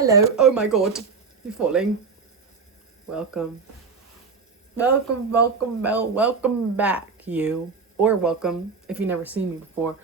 Hello. Oh my god. You're falling. Welcome. Welcome back, you. Or welcome if you've never seen me before.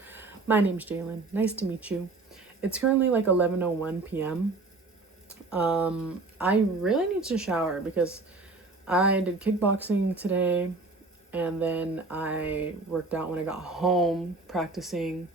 My name's Jalen. Nice to meet you. It's currently like 11:01 p.m. I really need to shower because I did kickboxing today and then I worked out when I got home, practicing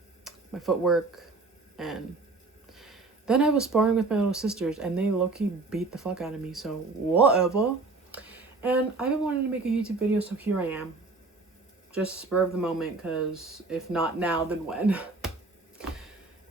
my footwork, and then I was sparring with my little sisters and they low-key beat the fuck out of me, so whatever. And I've been wanting to make a YouTube video, so here I am. Just spur of the moment, because if not now, then when?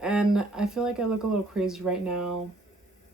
And I feel like I look a little crazy right now,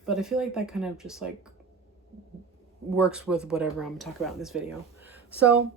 but I feel like that kind of just like works with whatever I'm talking about in this video. So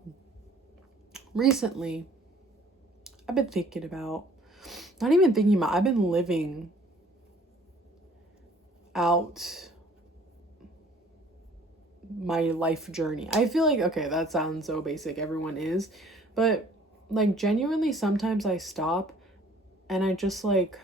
recently, I've been thinking about, not even thinking about, I've been living out my life journey. I feel like, okay, that sounds so basic, everyone is, but like genuinely sometimes I stop and I just like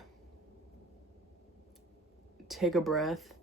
take a breath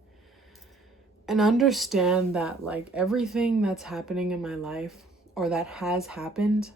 and understand that like everything that's happening in my life or that has happened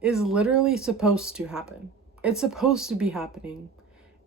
is literally supposed to happen. It's supposed to be happening.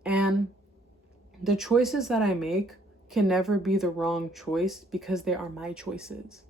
And the choices that I make can never be the wrong choice because they are my choices.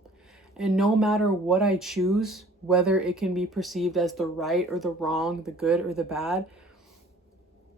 And no matter what I choose, whether it can be perceived as the right or the wrong, the good or the bad,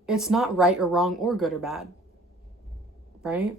it's not right or wrong or good or bad, right?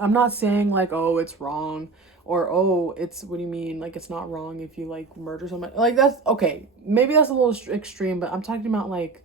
I'm not saying like, oh, it's wrong, or oh, it's, what do you mean, like it's not wrong if you like murder someone, like that's okay, maybe that's a little extreme, but I'm talking about like,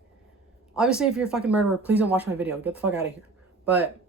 obviously if you're a fucking murderer, please don't watch my video, get the fuck out of here. But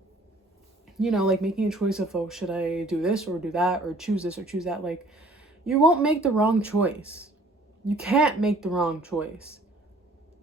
you know, like making a choice of, oh, should I do this or do that or choose this or choose that, like you won't make the wrong choice. You can't make the wrong choice,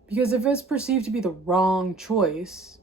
because if it's perceived to be the wrong choice,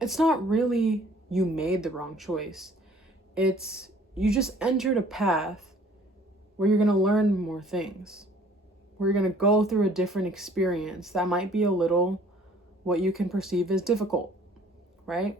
it's not really you made the wrong choice. It's you just entered a path where you're going to learn more things, where you're going to go through a different experience that might be a little what you can perceive as difficult, right?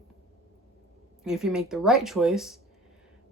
If you make the right choice,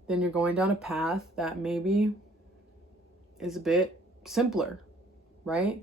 then you're going down a path that maybe is a bit simpler, right?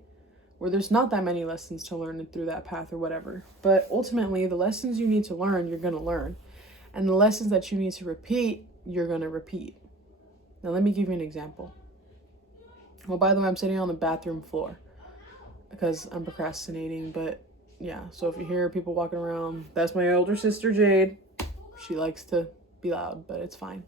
Where there's not that many lessons to learn through that path or whatever. But ultimately, the lessons you need to learn, you're going to learn. And the lessons that you need to repeat, you're going to repeat. Now, let me give you an example. Well, by the way, I'm sitting on the bathroom floor because I'm procrastinating. But yeah, so if you hear people walking around, that's my older sister, Jade. She likes to be loud, but it's fine.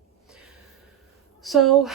So,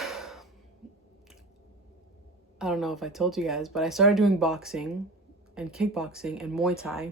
I don't know if I told you guys, but I started doing boxing and kickboxing and Muay Thai.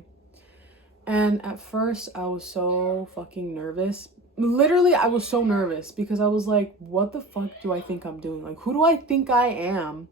And at first, I was so fucking nervous. Literally, I was so nervous because I was like, what the fuck do I think I'm doing? Like, who do I think I am?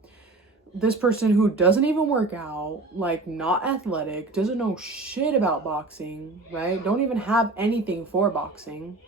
This person who doesn't even work out, like not athletic, doesn't know shit about boxing, right? Don't even have anything for boxing.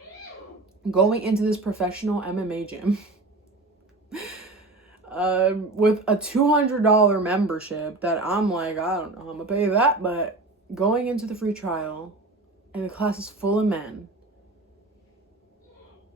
Going into this professional MMA gym with a $200 membership that I'm like, I don't know how I'm gonna pay that, but going into the free trial and the class is full of men.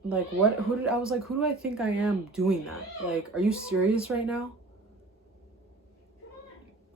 Like, I was like, who do I think I am doing that? Like, are you serious right now?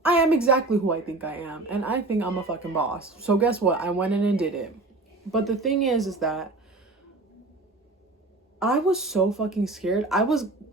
I am exactly who I think I am, and I think I'm a fucking boss. So guess what? I went in and did it. But the thing is that I was so fucking scared.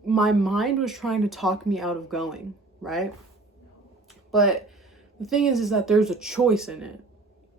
My mind was trying to talk me out of going, right? But the thing is that there's a choice in it.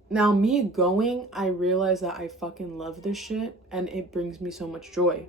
Now, me going, I realize that I fucking love this shit, and it brings me so much joy.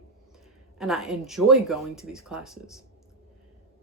And I enjoy going to these classes.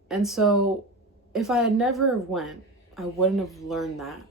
And so, if I had never went, I wouldn't have learned that.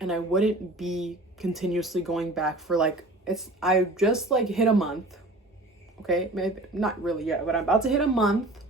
And I wouldn't be continuously going back for like, I just like hit a month. Okay, maybe not really yet, but I'm about to hit a month.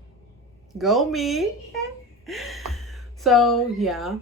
Go me. So yeah,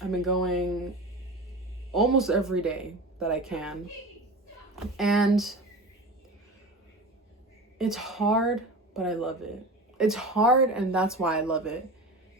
I've been going almost every day that I can. And it's hard, but I love it. It's hard, and that's why I love it.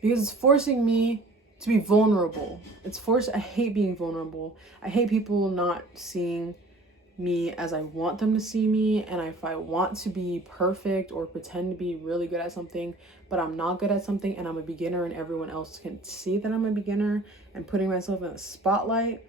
Because it's forcing me to be vulnerable. I hate being vulnerable. I hate people not seeing me as I want them to see me, and if I want to be perfect or pretend to be really good at something, but I'm not good at something and I'm a beginner and everyone else can see that I'm a beginner, and putting myself in the spotlight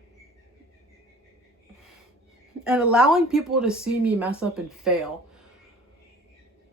and allowing people to see me mess up and fail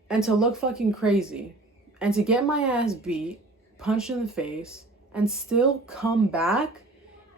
and to look fucking crazy and to get my ass beat, punched in the face, and still come back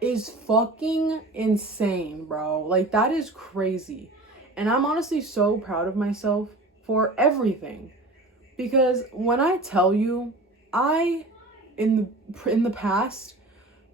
is fucking insane, bro. Like, that is crazy. And I'm honestly so proud of myself for everything. Because when I tell you, in the past,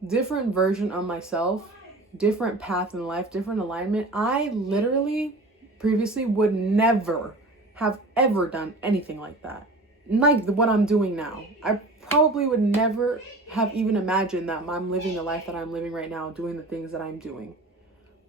different version of myself, different path in life, different alignment, I literally previously would never have ever done anything like that. Like what I'm doing now. I probably would never have even imagined that I'm living the life that I'm living right now, doing the things that I'm doing,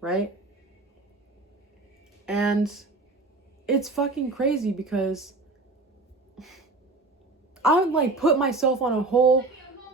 right? And it's fucking crazy because I like put myself on a whole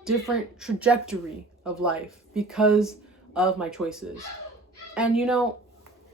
different trajectory of life because of my choices. And you know,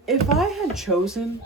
if I had chosen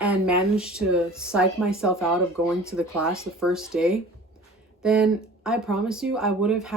and managed to psych myself out of going to the class the first day, then I promise you I would have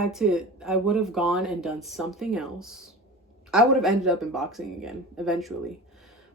gone and done something else. I would have ended up in boxing again eventually.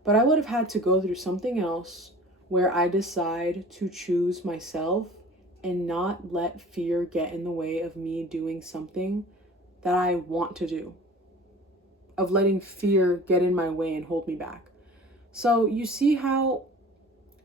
But I would have had to go through something else where I decide to choose myself and not let fear get in the way of me doing something that I want to do. Of letting fear get in my way and hold me back. So you see how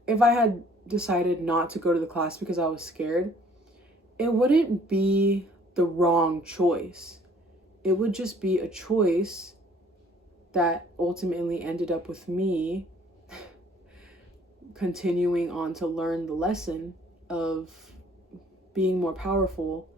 if I had decided not to go to the class because I was scared, it wouldn't be the wrong choice. It would just be a choice that ultimately ended up with me continuing on to learn the lesson of being more powerful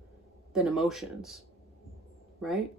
than emotions, right?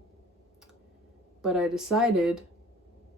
But I decided,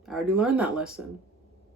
I already learned that lesson.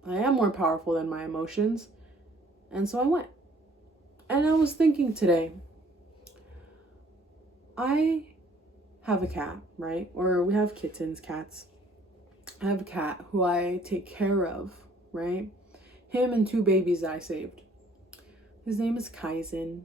I am more powerful than my emotions. And so I went. And I was thinking today, I have a cat, right? Or we have kittens, cats. I have a cat who I take care of, right? Him and 2 babies that I saved. His name is Kaizen,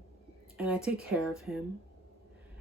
and I take care of him.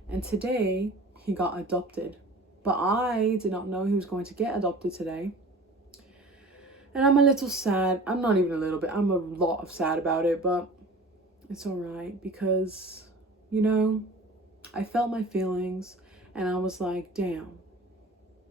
And today, he got adopted. But I did not know he was going to get adopted today. And I'm a little sad. I'm not even a little bit. I'm a lot of sad about it, but it's alright because, you know, I felt my feelings and I was like, damn,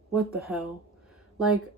what the hell? Like,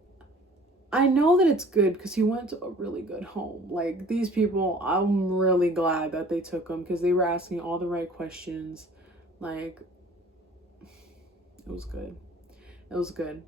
I know that it's good because he went to a really good home. Like, these people, I'm really glad that they took him because they were asking all the right questions. Like, it was good. It was good.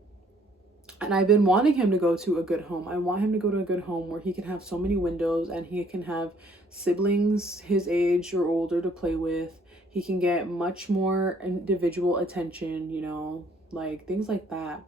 And I've been wanting him to go to a good home. I want him to go to a good home where he can have so many windows and he can have siblings his age or older to play with. He can get much more individual attention, you know, like things like that.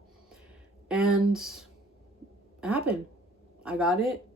And it happened. I got it,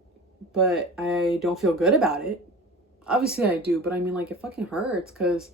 but I don't feel good about it. Obviously I do, but I mean, like, it fucking hurts because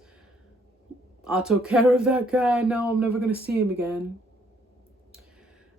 I took care of that guy. Now I'm never going to see him again.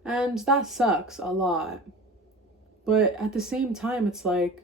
And that sucks a lot. But at the same time, it's like,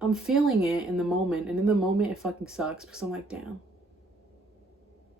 I'm feeling it in the moment. And in the moment, it fucking sucks. Because I'm like, damn.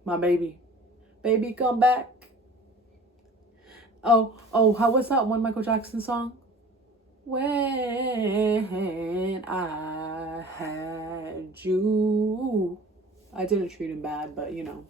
My baby. Baby, come back. Oh, how was that one Michael Jackson song? When I had you. I didn't treat him bad, but you know.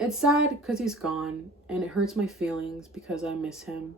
It's sad because he's gone, and it hurts my feelings because I miss him.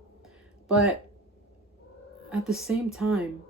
But at the same time,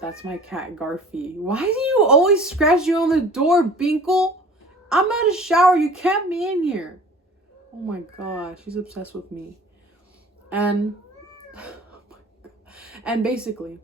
that's my cat, Garfy. Why do you always scratch you on the door, Binkle? I'm at a shower. You can't be in here. Oh my gosh, she's obsessed with me. And, and basically,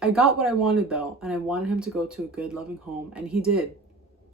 I got what I wanted though, and I wanted him to go to a good, loving home, and he did.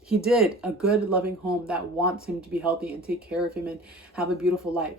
He did a good, loving home that wants him to be healthy and take care of him and have a beautiful life.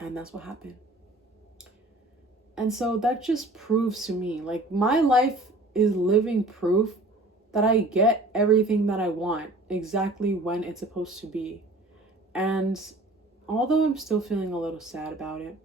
And that's what happened. And so that just proves to me, like, my life is living proof that I get everything that I want exactly when it's supposed to be. And although I'm still feeling a little sad about it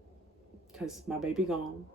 because my baby gone,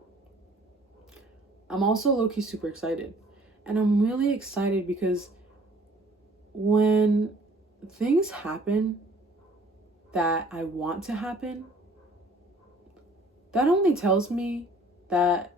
I'm also low-key super excited. And I'm really excited because when things happen that I want to happen, that only tells me that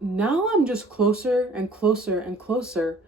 now I'm just closer and closer and closer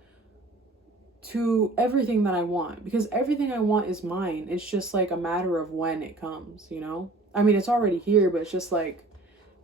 to everything that I want, because everything I want is mine. It's just like a matter of when it comes, you know? I mean, it's already here, but it's just like,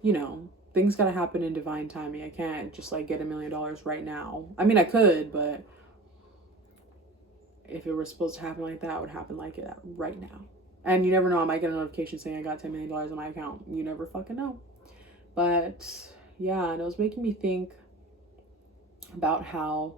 you know, things gotta happen in divine timing. I can't just like get $1 million right now. I mean, I could, but if it were supposed to happen like that, it would happen like that right now. And you never know, I might get a notification saying I got $10 million in my account. You never fucking know. But yeah, and it was making me think about how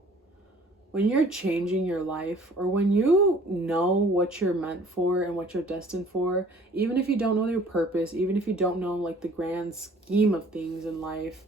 when you're changing your life, or when you know what you're meant for and what you're destined for, even if you don't know your purpose, even if you don't know like the grand scheme of things in life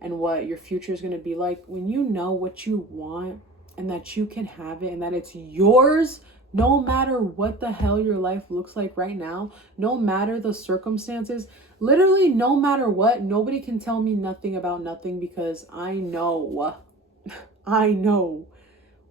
and what your future is going to be like, when you know what you want and that you can have it and that it's yours, no matter what the hell your life looks like right now, no matter the circumstances, literally no matter what, nobody can tell me nothing about nothing, because I know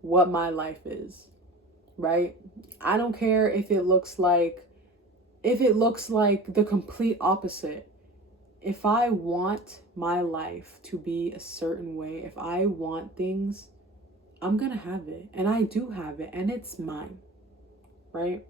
what my life is, right? I don't care if it looks like the complete opposite. If I want my life to be a certain way, if I want things, I'm gonna have it, and I do have it, and it's mine, right?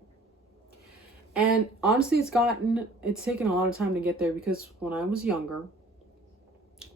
And honestly, it's taken a lot of time to get there, because when I was younger,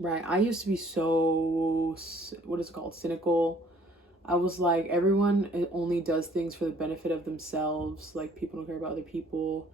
right, I used to be so, what is it called, cynical. I was like, everyone only does things for the benefit of themselves. Like, people don't care about other people.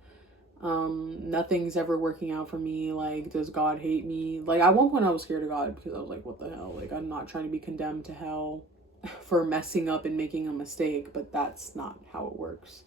Nothing's ever working out for me. Like, does God hate me? Like, at one point I was scared of God, because I was like, what the hell? Like, I'm not trying to be condemned to hell for messing up and making a mistake, but that's not how it works.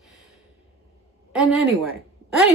And anyway, I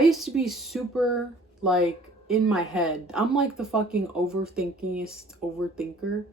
used to be super, like, in my head. I'm like the fucking overthinker.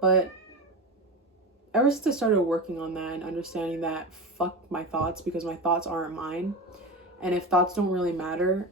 But ever since I started working on that and understanding that fuck my thoughts, because my thoughts aren't mine, and if thoughts don't really matter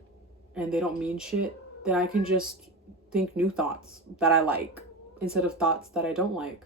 and they don't mean shit, then I can just think new thoughts that I like instead of thoughts that I don't like.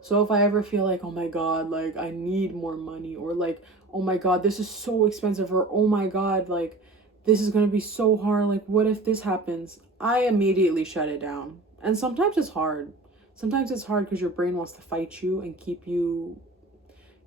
So if I ever feel like, oh my god, like I need more money, or like, oh my god, this is so expensive, or oh my god, like this is gonna be so hard, like what if this happens, I immediately shut it down. And sometimes it's hard. Sometimes it's hard because your brain wants to fight you and keep you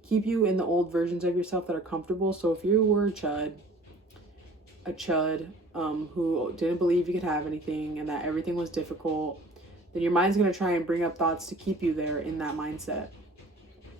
in the old versions of yourself that are comfortable. So if you were a chud who didn't believe you could have anything and that everything was difficult, then your mind's going to try and bring up thoughts to keep you there in that mindset.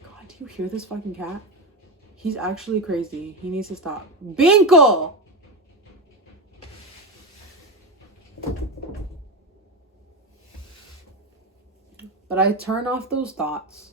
God, do you hear this fucking cat? He's actually crazy. He needs to stop. Binkle! But I turn off those thoughts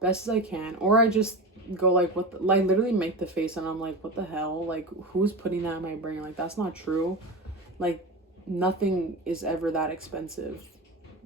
best as I can, or I just go like, what the, like literally make the face, and I'm like, what the hell? Like, who's putting that in my brain? Like, that's not true. Like, nothing is ever that expensive.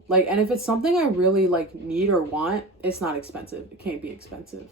Like, and if it's something I really like need or want, it's not expensive. It can't be expensive.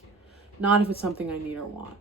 Not if it's something I need or want.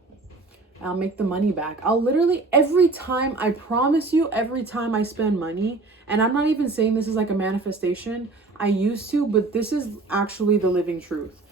I'll make the money back. I'll literally, every time, I promise you, every time I spend money, and I'm not even saying this is like a manifestation, I used to, but this is actually the living truth.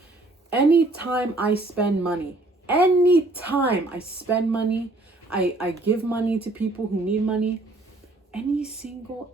Anytime I spend money, I give money to people who need money, every single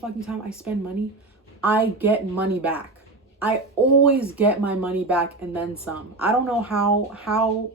fucking time I spend money, I get money back. I always get my money back and then some. I don't know how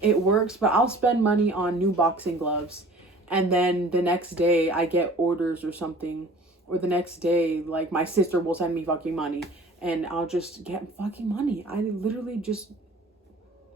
it works, but I'll spend money on new boxing gloves, and then the next day I get orders or something, or the next day like my sister will send me fucking money and I'll just get fucking money. I literally just,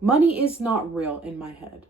money is not real in my head.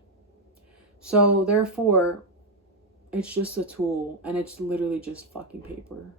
So therefore, it's just a tool, and it's literally just fucking paper.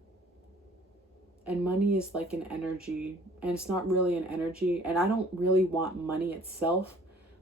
And money is like an energy, and it's not really an energy. And I don't really want money itself,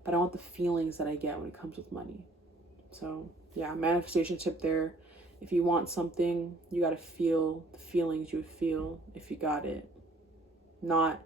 but I want the feelings that I get when it comes with money. So yeah, manifestation tip there. If you want something, you got to feel the feelings you would feel if you got it. Not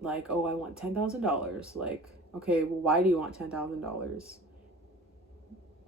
Like, oh, I want $10,000. Like, okay, well, why do you want $10,000?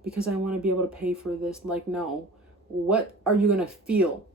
Because I want to be able to pay for this. Like, no. What are you going to feel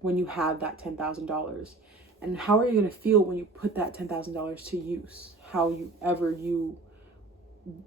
when you have that $10,000? And how are you going to feel when you put that $10,000 to use? How you ever you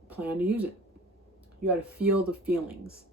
plan to use it. You got to feel the feelings,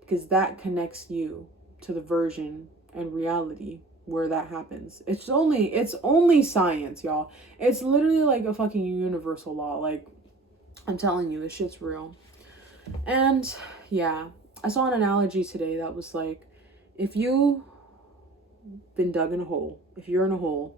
because that connects you to the version and reality where that happens. It's only science, y'all. It's literally like a fucking universal law. Like, I'm telling you, this shit's real. And yeah, I saw an analogy today that was like, if you've been dug in a hole, if you're in a hole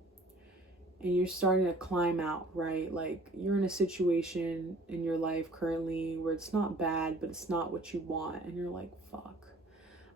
and you're starting to climb out, right? Like, you're in a situation in your life currently where it's not bad, but it's not what you want. And you're like, fuck,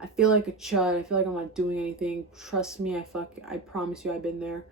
I feel like a chud. I feel like I'm not doing anything. Trust me, I promise you, I've been there.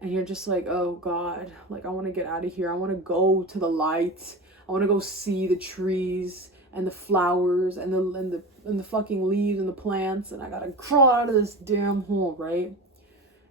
And you're just like, oh God, like, I want to get out of here. I want to go to the light. I want to go see the trees and the flowers and the fucking leaves and the plants, and I gotta crawl out of this damn hole, right?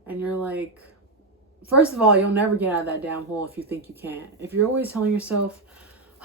And you're like, first of all, you'll never get out of that damn hole if you think you can't. If you're always telling yourself,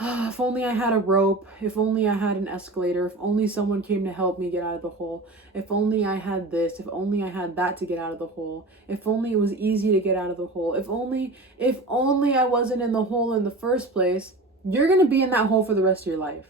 oh, if only I had a rope, if only I had an escalator, if only someone came to help me get out of the hole, if only I had this, if only I had that to get out of the hole, if only it was easy to get out of the hole, if only I wasn't in the hole in the first place, you're gonna be in that hole for the rest of your life.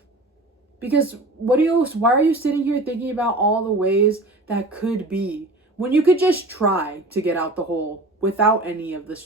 Because why are you sitting here thinking about all the ways that could be, when you could just try to get out the hole without any of the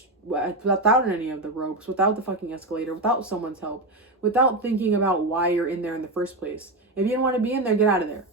ropes, without the fucking escalator, without someone's help, without thinking about why you're in there in the first place? If you don't want to be in there, get out of there.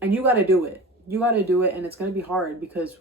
And you got to do it. You got to do it, and it's going to be hard, because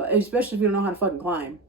especially if you don't know how to fucking climb.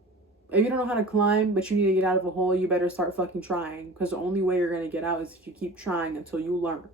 If you don't know how to climb, but you need to get out of a hole, you better start fucking trying, because the only way you're going to get out is if you keep trying until you learn,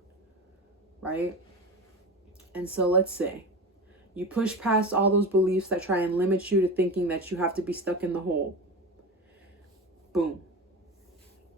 right? And so let's say you push past all those beliefs that try and limit you to thinking that you have to be stuck in the hole. Boom.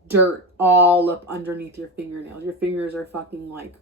Dirt all up underneath your fingernails. Your fingers are fucking like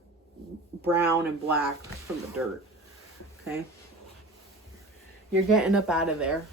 brown and black from the dirt. Okay? You're getting up out of there.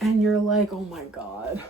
And you're like, oh my God,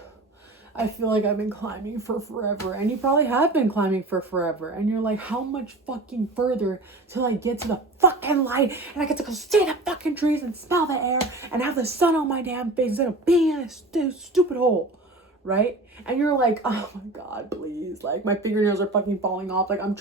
I feel like I've been climbing for forever. And you probably have been climbing for forever. And you're like, how much fucking further till I get to the fucking light and I get to go see the fucking trees and smell the air and have the sun on my damn face instead of being in a stupid hole, right? And you're like, oh my God, please. Like, my fingernails are fucking falling off. Like, I'm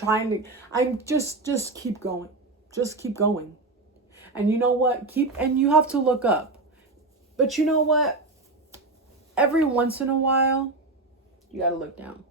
just keep going. Just keep going. And you know what? And you have to look up. But you know what? Every once in a while, you gotta look down.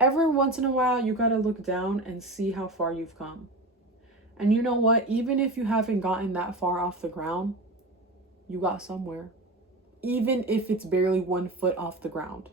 Every once in a while, you gotta look down and see how far you've come. And you know what? Even if you haven't gotten that far off the ground, you got somewhere. Even if it's barely 1 foot off the ground,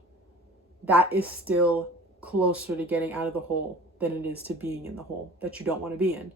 that is still closer to getting out of the hole than it is to being in the hole that you don't want to be in.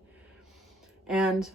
And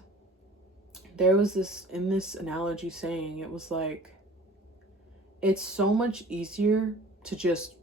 there was this, in this analogy saying, it was like, it's so much easier to just,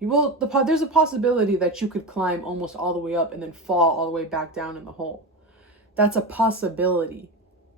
there's a possibility that you could climb almost all the way up and then fall all the way back down in the hole. That's a possibility,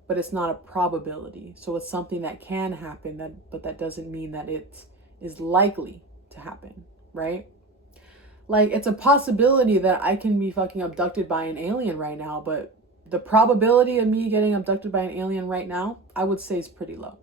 but it's not a probability. So it's something that can happen, but that doesn't mean that it is likely to happen, right? Like, it's a possibility that I can be fucking abducted by an alien right now, but the probability of me getting abducted by an alien right now, I would say, is pretty low.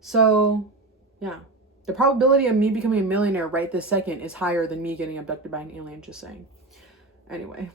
So, yeah. The probability of me becoming a millionaire right this second is higher than me getting abducted by an alien, just saying. Anyway.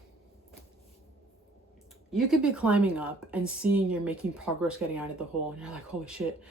You could be climbing up and seeing you're making progress getting out of the hole, and you're like, holy shit.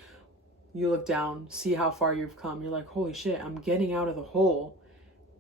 You look down, see how far you've come. You're like, holy shit, I'm getting out of the hole.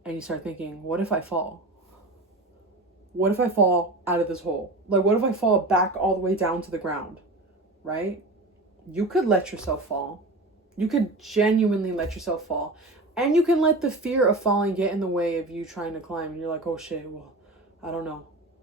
And you start thinking, what if I fall? What if I fall out of this hole? Like, what if I fall back all the way down to the ground? Right? You could let yourself fall. You could genuinely let yourself fall. And you can let the fear of falling get in the way of you trying to climb. And you're like, oh shit, well, I don't know.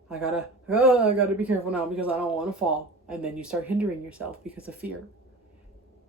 I gotta be careful now because I don't want to fall. And then you start hindering yourself because of fear.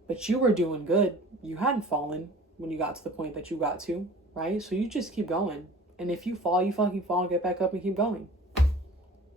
But you were doing good. You hadn't fallen when you got to the point that you got to, right? So you just keep going. And if you fall, you fucking fall, get back up and keep going.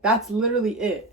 That's literally it.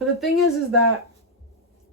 But the thing is that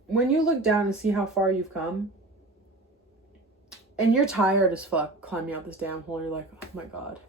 when you look down and see how far you've come, and you're tired as fuck climbing out this damn hole, you're like, oh my God,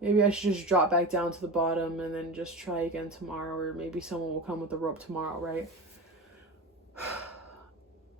maybe I should just drop back down to the bottom and then just try again tomorrow, or maybe someone will come with the rope tomorrow, right?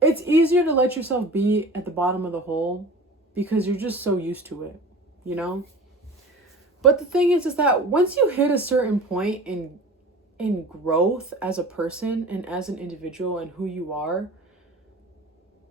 It's easier to let yourself be at the bottom of the hole because you're just so used to it, you know? But the thing is that once you hit a certain point in growth as a person and as an individual and who you are,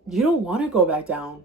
you don't want to go back down.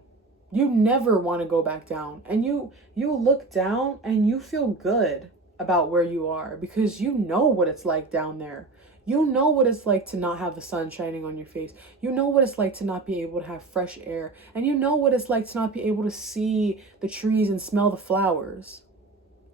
You never want to go back down. And you look down and you feel good about where you are because you know what it's like down there. You know what it's like to not have the sun shining on your face. You know what it's like to not be able to have fresh air. And you know what it's like to not be able to see the trees and smell the flowers.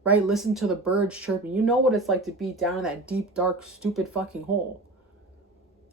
Right? Listen to the birds chirping. You know what it's like to be down in that deep, dark, stupid fucking hole.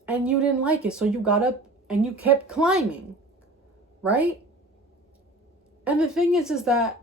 And you didn't like it, so you got up and you kept climbing. Right? And the thing is that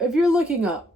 if you're looking up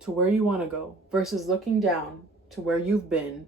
to where you want to go versus looking down to where you've been,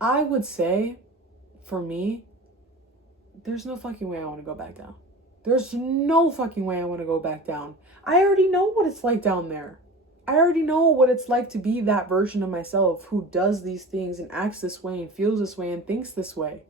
I would say, for me, there's no fucking way I want to go back down. There's no fucking way I want to go back down. I already know what it's like down there. I already know what it's like to be that version of myself who does these things and acts this way and feels this way and thinks this way.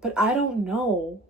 But I don't know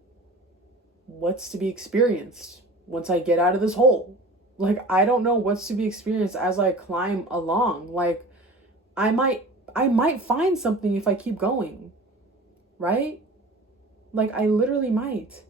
what's to be experienced once I get out of this hole. Like, I don't know what's to be experienced as I climb along. Like, I might find something if I keep going, right? Like, I literally might.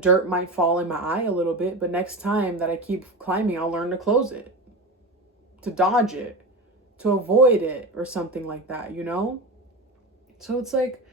Dirt might fall in my eye a little bit, but next time that I keep climbing, I'll learn to close it, to dodge it, to avoid it, or something like that, you know? So it's like,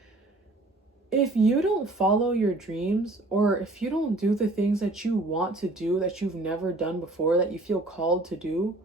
if you don't follow your dreams, or if you don't do the things that you want to do that you've never done before, that you feel called to do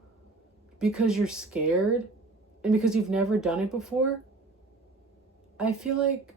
because you're scared and because you've never done it before, I feel like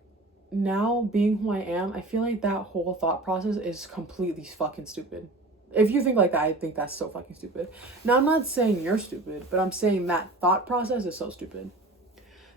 now being who I am, I feel like that whole thought process is completely fucking stupid. If you think like that, I think that's so fucking stupid. Now, I'm not saying you're stupid, but I'm saying that thought process is so stupid.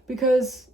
Because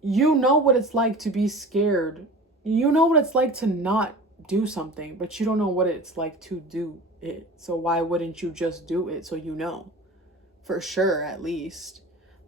you know what it's like to be scared. You know what it's like to not do something, but you don't know what it's like to do it. So why wouldn't you just do it so you know? For sure, at least.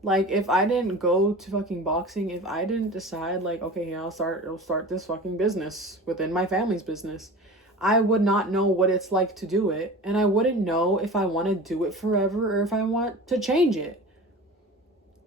Like, if I didn't go to fucking boxing, if I didn't decide, like, okay, I'll start this fucking business within my family's business, I would not know what it's like to do it. And I wouldn't know if I want to do it forever or if I want to change it.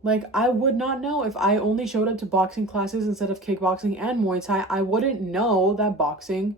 Like, I would not know if I only showed up to boxing classes instead of kickboxing and Muay Thai. I wouldn't know that boxing,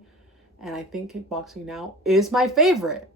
and I think kickboxing now, is my favorite.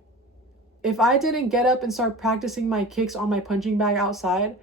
If I didn't get up and start practicing my kicks on my punching bag outside,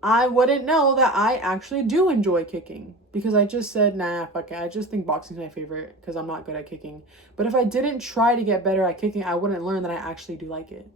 I wouldn't know that I actually do enjoy kicking, because I just said, nah, fuck it. I just think boxing's my favorite because I'm not good at kicking. But if I didn't try to get better at kicking, I wouldn't learn that I actually do like it,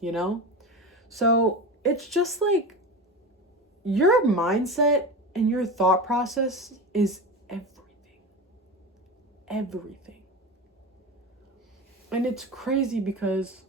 you know? So it's just like, your mindset and your thought process is everything. Everything. And it's crazy because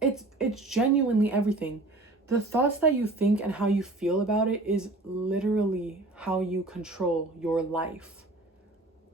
it's genuinely everything. The thoughts that you think and how you feel about it is literally how you control your life.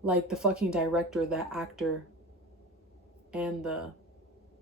Like the fucking director, the actor, and the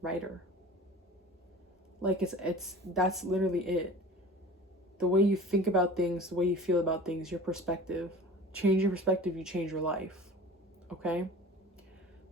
writer. Like that's literally it. The way you think about things, the way you feel about things, your perspective. Change your perspective, you change your life. Okay?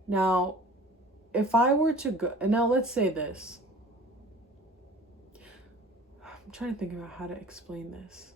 Now, if I were to go, now let's say this. I'm trying to think about how to explain this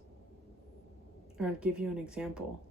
or give you an example,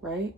right?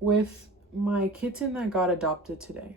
With my kitten that got adopted today,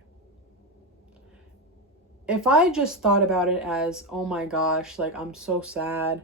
if I just thought about it as, oh my gosh, like, I'm so sad,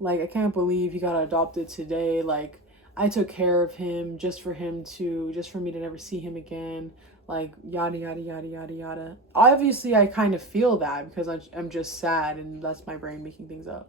like, I can't believe he got adopted today, like, I took care of him just for me to never see him again, like, yada, yada, yada, yada, yada. Obviously, I kind of feel that because I'm just sad and that's my brain making things up.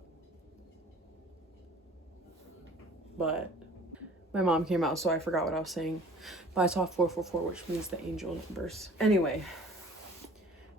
But my mom came out, so I forgot what I was saying. But I saw 444, which means the angel numbers. Anyway,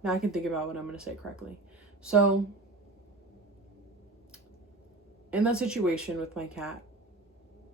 now I can think about what I'm going to say correctly. So, in that situation with my cat,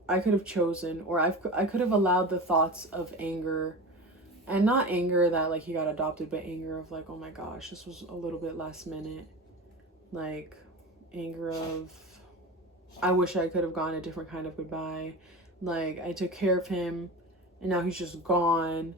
I could have chosen, or I could have allowed the thoughts of anger, and not anger that like he got adopted, but anger of like, oh my gosh, this was a little bit last minute. Like anger of, I wish I could have gone a different kind of goodbye. Like I took care of him and now he's just gone,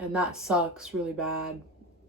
and that sucks really bad.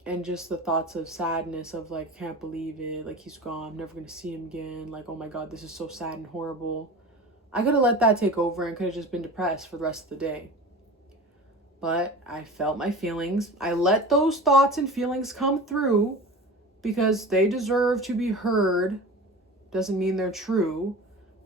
And just the thoughts of sadness of like, can't believe it, like he's gone, I'm never gonna see him again, like oh my god, this is so sad and horrible. I could have let that take over and could have just been depressed for the rest of the day. But I felt my feelings. I let those thoughts and feelings come through because they deserve to be heard. Doesn't mean they're true.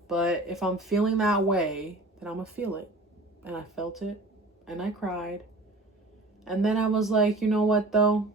But if I'm feeling that way, then I'm going to feel it. And I felt it. And I cried. And then I was like, you know what though?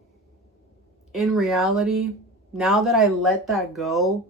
In reality, now that I let that go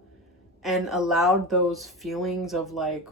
and allowed those feelings of like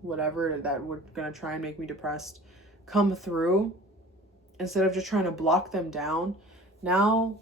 whatever that were going to try and make me depressed come through, instead of just trying to block them down, now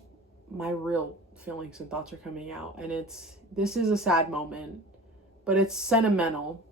my real feelings and thoughts are coming out. And this is a sad moment, but it's sentimental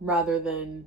rather than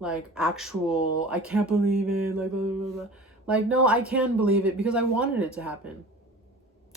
like actual, I can't believe it, like blah, blah, blah. Like, no, I can believe it because I wanted it to happen.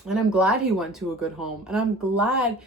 And I'm glad he went to a good home. And I'm glad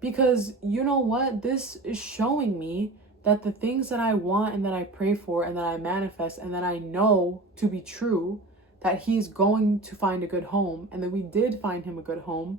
because you know what? This is showing me that the things that I want and that I pray for and that I manifest and that I know to be true, that he's going to find a good home and that we did find him a good home,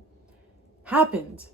happened.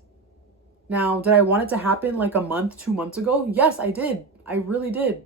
Now, did I want it to happen like a month, 2 months ago? Yes, I did. I really did.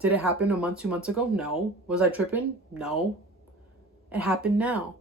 Did it happen a month, 2 months ago? No. Was I tripping? No. It happened now.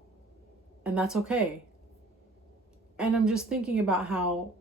And that's okay. And I'm just thinking about how,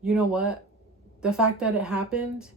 you know what? The fact that it happened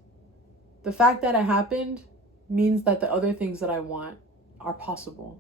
means that the other things that I want are possible.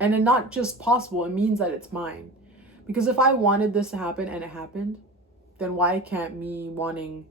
And it's not just possible, it means that it's mine. Because if I wanted this to happen and it happened, then why can't me wanting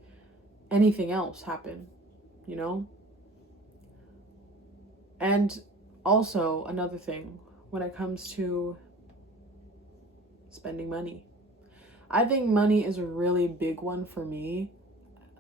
anything else happen? You know? And also, another thing, when it comes to spending money, I think money is a really big one for me.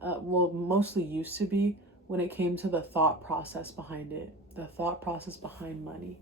Well, mostly used to be, when it came to the thought process behind it, the thought process behind money.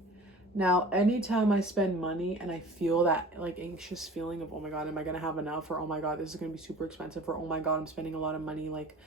Now, anytime I spend money and I feel that like anxious feeling of, oh my God, am I going to have enough? Or, oh my God, this is going to be super expensive. Or, oh my God, I'm spending a lot of money. Like,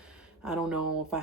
I don't know if I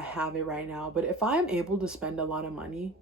have it right now. But if I'm able to spend a lot of money,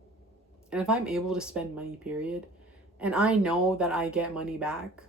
and if I'm able to spend money, period, and I know that I get money back,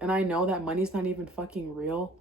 and I know that money's not even fucking real.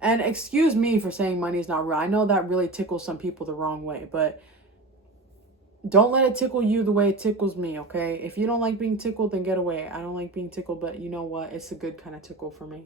And excuse me for saying money is not real. I know that really tickles some people the wrong way, but don't let it tickle you the way it tickles me, okay? If you don't like being tickled, then get away. I don't like being tickled, but you know what? It's a good kind of tickle for me.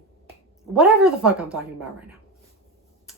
Whatever the fuck I'm talking about right now.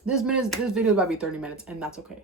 This video is about to be 30 minutes, and that's okay.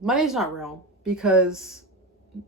Money's not real because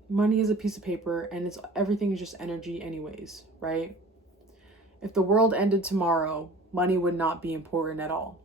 money is a piece of paper and everything is just energy anyways, right? If the world ended tomorrow, money would not be important at all.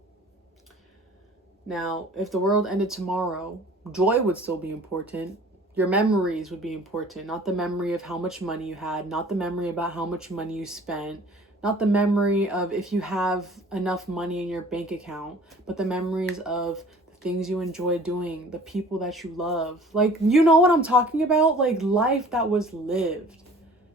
Now, if the world ended tomorrow, joy would still be important. Your memories would be important, not the memory of how much money you had, not the memory about how much money you spent, not the memory of if you have enough money in your bank account, but the memories of things you enjoy doing, the people that you love. Like, you know what I'm talking about? Like, life that was lived.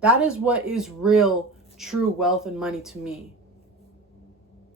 That is what is real, true wealth and money to me.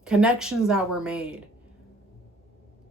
Connections that were made.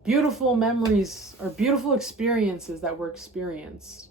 Beautiful memories or beautiful experiences that were experienced.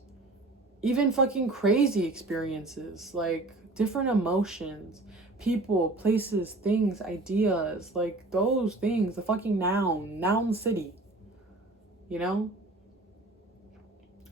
Even fucking crazy experiences, like different emotions, people, places, things, ideas, like those things, the fucking noun city. You know?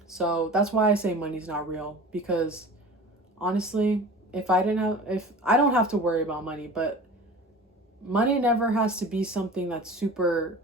So that's why I say money's not real, because honestly, if I don't have to worry about money, but money never has to be something that's super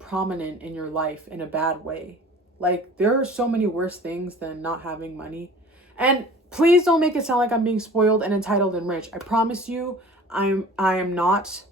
prominent in your life in a bad way. Like, there are so many worse things than not having money. And please don't make it sound like I'm being spoiled and entitled and rich. I promise you, I am not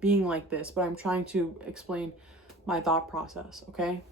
being like this, but I'm trying to explain my thought process, okay?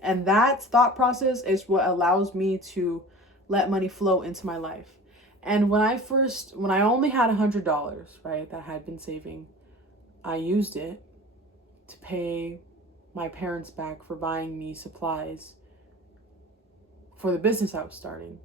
And that thought process is what allows me to let money flow into my life. And when I only had $100, right, that I had been saving, I used it to pay my parents back for buying me supplies for the business I was starting.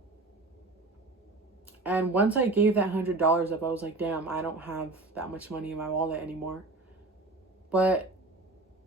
And once I gave that $100 up, I was like, damn, I don't have that much money in my wallet anymore. But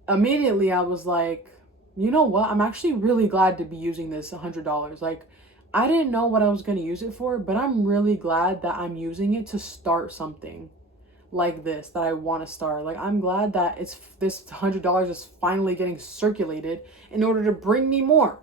immediately I was like, you know what? I'm actually really glad to be using this $100. Like, I didn't know what I was going to use it for, but I'm really glad that I'm using it to start something like this that I want to start. Like, I'm glad that this $100 is finally getting circulated in order to bring me more.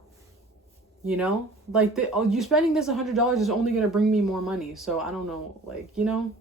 You know, like you spending this $100 is only going to bring me more money. So I don't know, like, you know,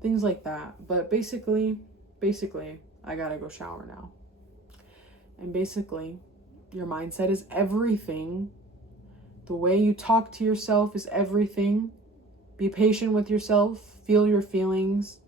things like that. But basically, I got to go shower now. And basically, your mindset is everything. The way you talk to yourself is everything. Be patient with yourself. Feel your feelings.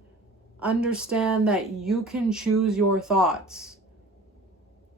Understand that you can choose your thoughts.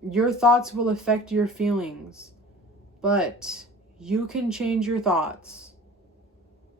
Your thoughts will affect your feelings. But you can change your thoughts.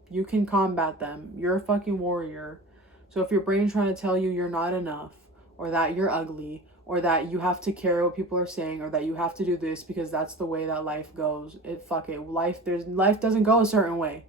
You can combat them. You're a fucking warrior. So if your brain's trying to tell you you're not enough, or that you're ugly, or that you have to care what people are saying, or that you have to do this because that's the way that life goes, life doesn't go a certain way.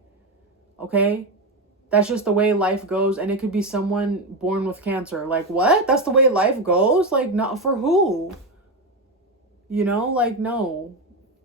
Okay? That's just the way life goes, and it could be someone born with cancer. Like, what? That's the way life goes? Like, not for who? You know, like, no.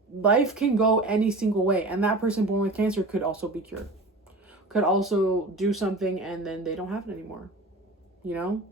Life can go any single way, and that person born with cancer could also be cured, could also do something and then they don't have it anymore, you know?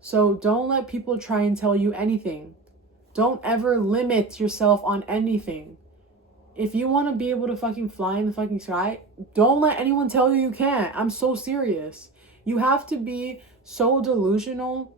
So don't let people try and tell you anything. Don't ever limit yourself on anything. If you want to be able to fucking fly in the fucking sky, don't let anyone tell you can't. I'm so serious. You have to be so delusional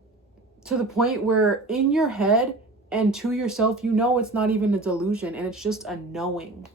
to the point where in your head and to yourself, you know it's not even a delusion and it's just a knowing.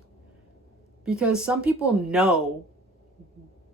Because some people know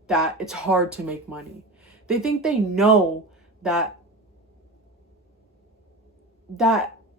that it's hard to make money. They think they know that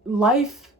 life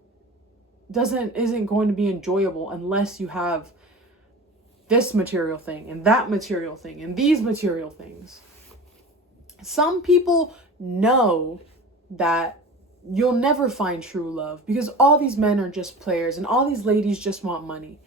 isn't going to be enjoyable unless you have this material thing and that material thing and these material things. Some people know that you'll never find true love because all these men are just players and all these ladies just want money.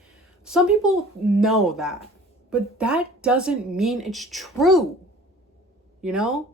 Some people know that, but that doesn't mean it's true. You know?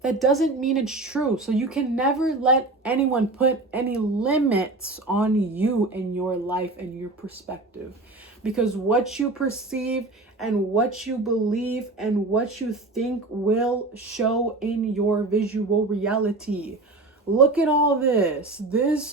That doesn't mean it's true. So you can never let anyone put any limits on you and your life and your perspective. Because what you perceive and what you believe and what you think will show in your visual reality. Look at all this.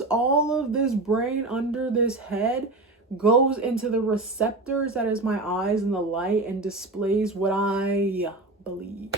All of this brain under this head goes into the receptors that is my eyes and the light and displays what I believe.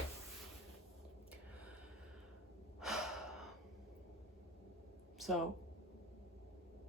So,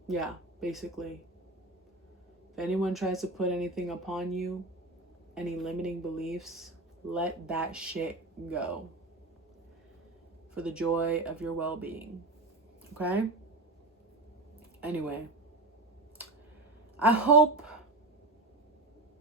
yeah, basically, if anyone tries to put anything upon you, any limiting beliefs, let that shit go for the joy of your well-being. Okay? Anyway, I hope,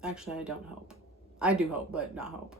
actually I don't hope. I do hope, but not hope.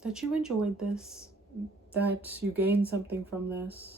That you enjoyed this, that you gained something from this.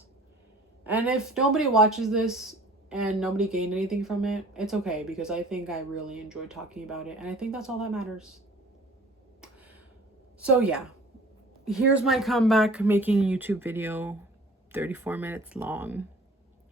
And if nobody watches this and nobody gained anything from it, it's okay because I think I really enjoyed talking about it and I think that's all that matters. So yeah, here's my comeback making a YouTube video, 34 minutes long.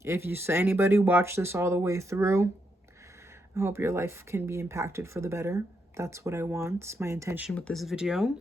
If anybody watched this all the way through, I hope your life can be impacted for the better. That's what I want. It's my intention with this video.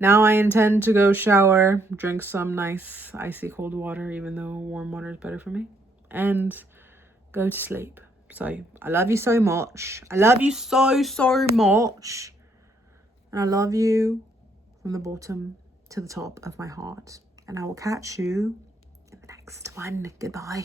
Now I intend to go shower, drink some nice icy cold water, even though warm water is better for me, and go to sleep. So I love you so much. I love you so much. And I love you from the bottom to the top of my heart. And I will catch you in the next one. Goodbye.